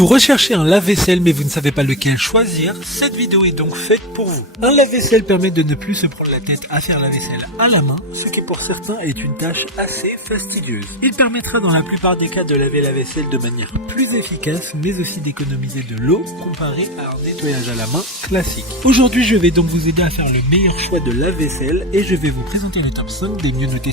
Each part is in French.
Vous recherchez un lave-vaisselle mais vous ne savez pas lequel choisir, cette vidéo est donc faite pour vous. Un lave-vaisselle permet de ne plus se prendre la tête à faire la vaisselle à la main, ce qui pour certains est une tâche assez fastidieuse. Il permettra dans la plupart des cas de laver la vaisselle de manière plus efficace mais aussi d'économiser de l'eau comparé à un nettoyage à la main classique. Aujourd'hui je vais donc vous aider à faire le meilleur choix de lave-vaisselle et je vais vous présenter le top 5 des mieux notés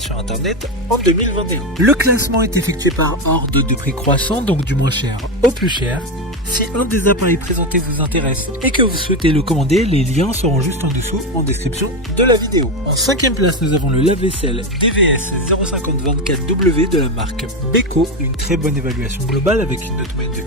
sur internet en 2021. Le classement est effectué par ordre de prix croissant, donc du moins cher au plus cher. Si un des appareils présentés vous intéresse et que vous souhaitez le commander, les liens seront juste en dessous en description de la vidéo. En 5e place, nous avons le lave-vaisselle DVS 05024W de la marque Beko, une très bonne évaluation globale avec une note moyenne de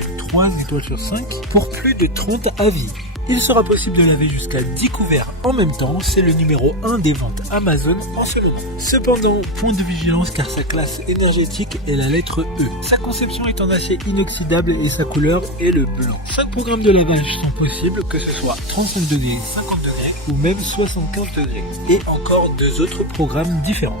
4,3 étoiles sur 5 pour plus de 30 avis. Il sera possible de laver jusqu'à 10 couverts en même temps, c'est le numéro 1 des ventes Amazon en ce moment. Cependant, point de vigilance car sa classe énergétique est la lettre E. Sa conception est en acier inoxydable et sa couleur est le blanc. 5 programmes de lavage sont possibles, que ce soit 35 degrés, 50 degrés ou même 75 degrés. Et encore 2 autres programmes différents.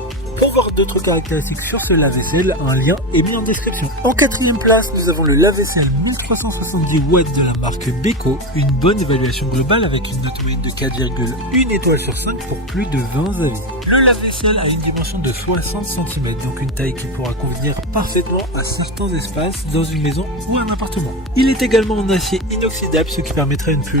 Pour voir d'autres caractéristiques sur ce lave-vaisselle, un lien est mis en description. En 4e place, nous avons le lave-vaisselle 1370 watts de la marque Beko, une bonne évaluation globale avec une note moyenne de 4,1 étoiles sur 5 pour plus de 20 avis. Le lave-vaisselle a une dimension de 60 cm, donc une taille qui pourra convenir parfaitement à certains espaces dans une maison ou un appartement. Il est également en acier inoxydable, ce qui permettra une plus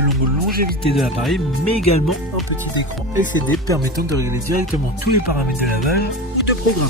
longue longévité de l'appareil, mais également un petit écran LCD permettant de régler directement tous les paramètres de lavage ou de programme.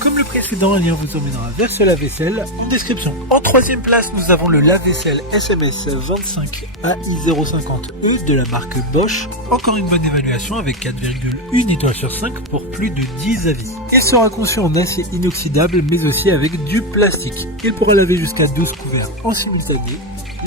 Comme le précédent, un lien vous emmènera vers ce lave-vaisselle en description. En 3e place, nous avons le lave-vaisselle SMS 25 AI050E de la marque Bosch. Encore une bonne évaluation avec 4,1 étoiles sur 5 pour plus de 10 avis. Il sera conçu en acier inoxydable mais aussi avec du plastique. Il pourra laver jusqu'à 12 couverts en simultané.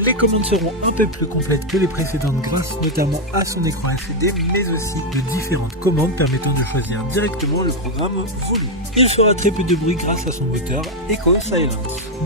Les commandes seront un peu plus complètes que les précédentes grâce notamment à son écran LCD mais aussi de différentes commandes permettant de choisir directement le programme voulu. Il fera très peu de bruit grâce à son moteur Eco Silence.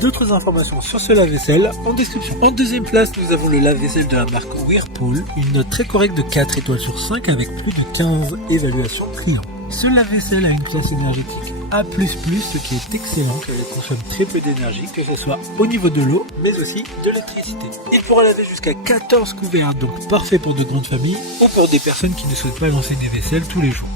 D'autres informations sur ce lave-vaisselle en description. En 2e place, nous avons le lave-vaisselle de la marque Whirlpool, une note très correcte de 4 étoiles sur 5 avec plus de 15 évaluations clients. Ce lave-vaisselle a une classe énergétique A++, ce qui est excellent car il consomme très peu d'énergie, que ce soit au niveau de l'eau, mais aussi de l'électricité. Il pourra laver jusqu'à 14 couverts, donc parfait pour de grandes familles ou pour des personnes qui ne souhaitent pas lancer des vaisselles tous les jours.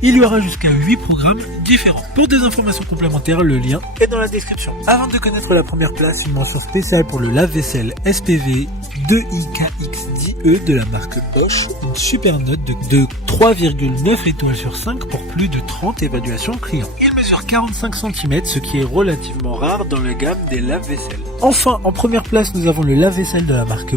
Il y aura jusqu'à 8 programmes différents. Pour des informations complémentaires, le lien est dans la description. Avant de connaître la première place, une mention spéciale pour le lave-vaisselle SPV 2IKX10E de la marque Bosch, une super note de 3,9 étoiles sur 5 pour plus de 30 évaluations clients. Il mesure 45 cm, ce qui est relativement rare dans la gamme des lave-vaisselles. Enfin, en première place, nous avons le lave-vaisselle de la marque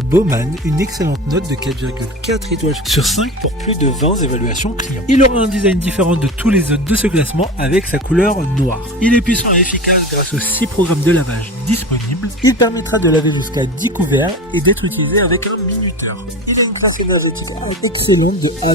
Baumann, une excellente note de 4,4 étoiles sur 5 pour plus de 20 évaluations clients. Il aura un design différent de tous les autres de ce classement avec sa couleur noire. Il est puissant et efficace grâce aux 6 programmes de lavage disponibles. Il permettra de laver jusqu'à 10 couverts et d'être utilisé avec un minuteur. Il a une classe énergétique excellente de A++.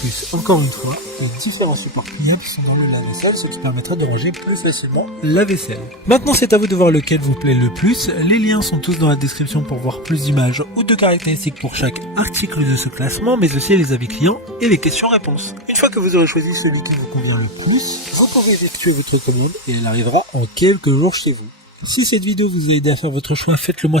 Encore une fois, les différents supports pliables sont dans le lave-vaisselle, ce qui permettra de ranger plus facilement la vaisselle. Maintenant, c'est à vous de voir lequel vous plaît le plus. Les liens sont tous dans la description pour voir plus d'images ou de caractéristiques pour chaque article de ce classement, mais aussi les avis clients et les questions-réponses. Une fois que vous aurez choisi celui qui vous convient le plus, vous pourrez effectuer votre commande et elle arrivera en quelques jours chez vous. Si cette vidéo vous a aidé à faire votre choix, faites-le moi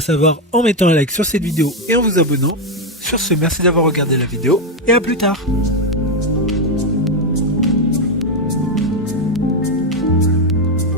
savoir en mettant un like sur cette vidéo et en vous abonnant. Sur ce, merci d'avoir regardé la vidéo et à plus tard.